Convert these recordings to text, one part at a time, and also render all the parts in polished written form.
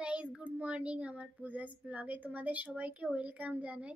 Guys, good morning. আমার পূজাস ব্লগে তোমাদের সবাইকে ওয়েলকাম জানাই।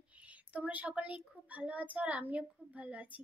তোমরা সকলেই খুব ভালো আছো আর আমিও খুব ভালো আছি।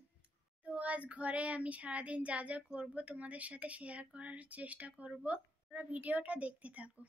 তো আজ ঘরে আমি সারাদিন যা যা করব তোমাদের সাথে শেয়ার করার চেষ্টা করব। তোমরা ভিডিওটা দেখতে থাকো।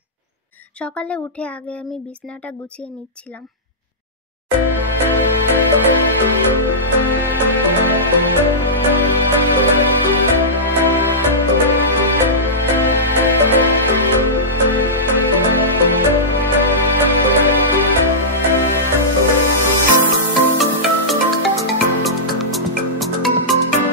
সকালে উঠে আগে আমি বিছানাটা গুছিয়ে নিচ্ছিলাম।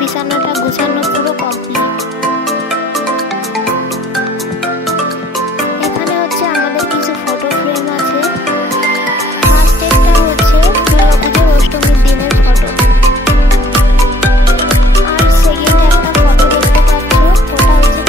বিছানাটা গোছানো পুরো কমপ্লিট। এখানে হচ্ছে আমাদের কিছু ফটো ফ্রেম আছে। ফার্স্ট একটা হচ্ছে দুর্গাপুজোর অষ্টমীর দিনের ফটো, আর সেকেন্ড একটা ফটো দেখতে পাচ্ছ, ওটা হচ্ছে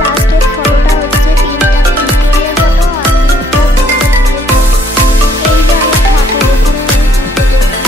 লাস্টের ফটোটা হচ্ছে তিনটা ভিক্টোরিয়া ফটো আর এই যে আমার ঠাকুর এখানে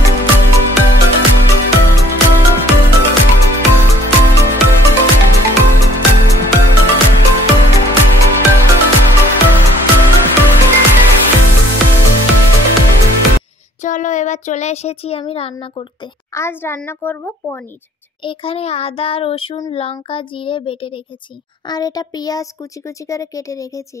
চলো এবার চলে এসেছি আমি রান্না করতে। আজ রান্না করব পনির। এখানে আদা রসুন লঙ্কা জিরে বেটে রেখেছি, আর এটা পেঁয়াজ কুচি কুচি করে কেটে রেখেছি,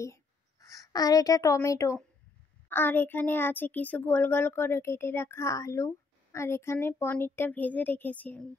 আর এটা টমেটো, আর এখানে আছে কিছু গোল গোল করে কেটে রাখা আলু, আর এখানে পনিরটা ভেজে রেখেছি আমি,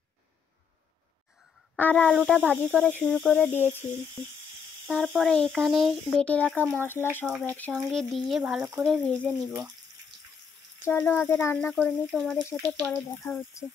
আর আলুটা ভাজি করা শুরু করে দিয়েছি। তারপরে এখানে বেটে রাখা মশলা সব একসঙ্গে দিয়ে ভালো করে ভেজে নিব। চলো আগে রান্না করে নিই, তোমাদের সাথে পরে দেখা হচ্ছে।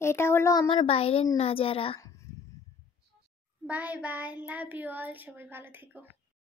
এটা হলো আমার বাইরের নাজারা। Bye bye, love you all, সবাই ভালো থেকো।